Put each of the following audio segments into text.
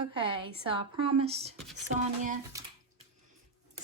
Okay, so I promised Sonja,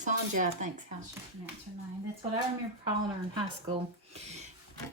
I think is how she pronounced her name. That's what I remember calling her in high school.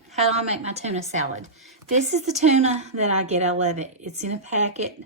How do I make my tuna salad? This is the tuna that I get. I love it. It's in a packet.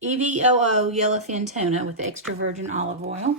EVOO yellowfin tuna with extra virgin olive oil.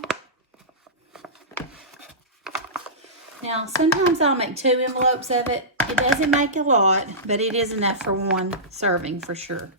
Now, sometimes I'll make 2 envelopes of it. It doesn't make a lot, but it is enough for 1 serving for sure.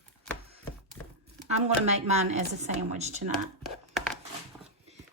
I'm going to make mine as a sandwich tonight.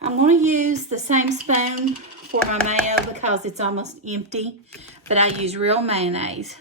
I'm going to use the same spoon for my mayo because it's almost empty, but I use real mayonnaise.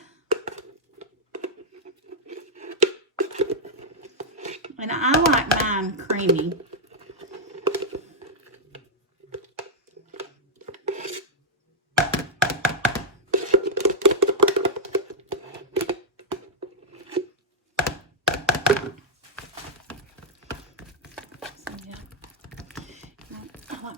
And I like mine creamy.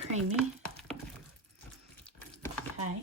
Creamy. Okay.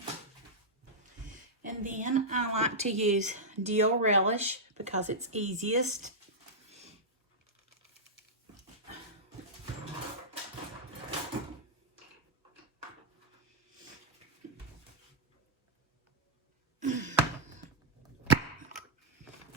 And then I like to use dill relish because it's easiest.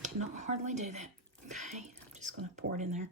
Cannot hardly do that. Okay, I'm just going to pour it in there.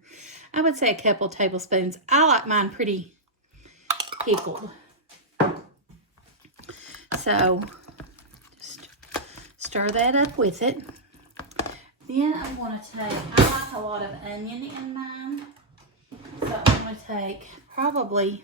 I would say a couple tablespoons. I like mine pretty pickled. So just stir that up with it. Then I'm going to take, I like a lot of onion in mine. So I'm going to take probably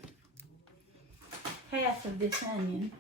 half of this onion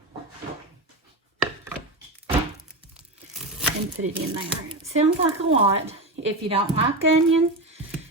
and put it in there. It sounds like a lot. If you don't like onion,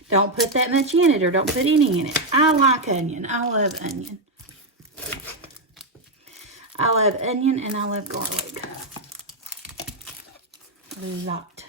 don't put that much in it or don't put any in it. I like onion. I love onion. I love onion and I love garlic. A lot.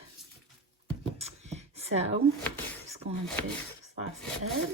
So, just going to slice it up.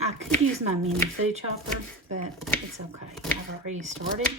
I could use my mini food chopper, but it's okay. I've already started.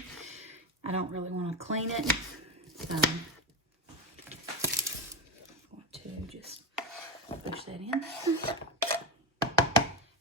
I don't really want to clean it. So, I'm going to just push that in.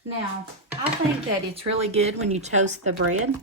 Now, I think that it's really good when you toast the bread.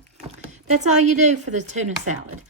That's all you do for the tuna salad.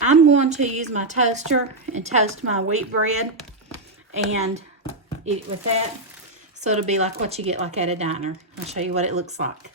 I'm going to use my toaster and toast my wheat bread and eat it with that. So it'll be like what you get like at a diner. I'll show you what it looks like.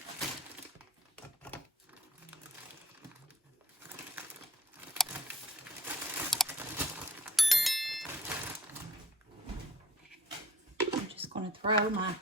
I'm just going to throw my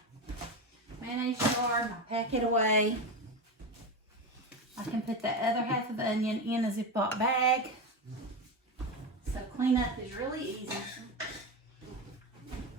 mayonnaise jar, my packet away. I can put the other half of the onion in a Ziploc bag. So cleanup is really easy.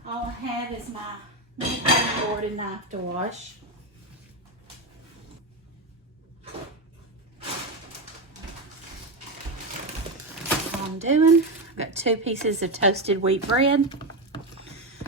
All I have is my cutting board and knife to wash. All I'm doing, I've got 2 pieces of toasted wheat bread.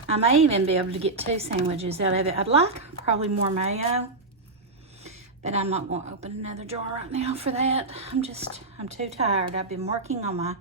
I may even be able to get 2 sandwiches out of it. I'd like probably more mayo, but I'm not going to open another jar right now for that. I'm too tired. I've been working on my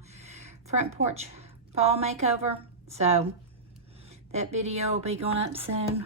front porch fall makeover, so that video will be going up soon.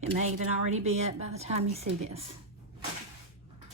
It may even already be up by the time you see this.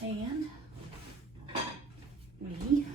And we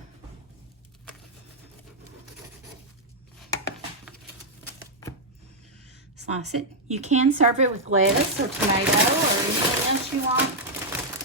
slice it. You can serve it with lettuce or tomato or anything else you want.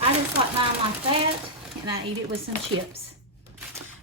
I just like mine like that, and I eat it with some chips.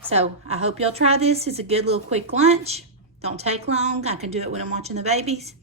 So I hope y'all try this. It's a good little quick lunch. Don't take long. I can do it when I'm watching the babies.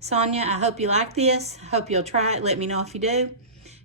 Sonja, I hope you like this. I hope you'll try it. Let me know if you do.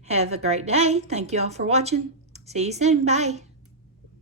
Have a great day. Thank you all for watching. See you soon. Bye.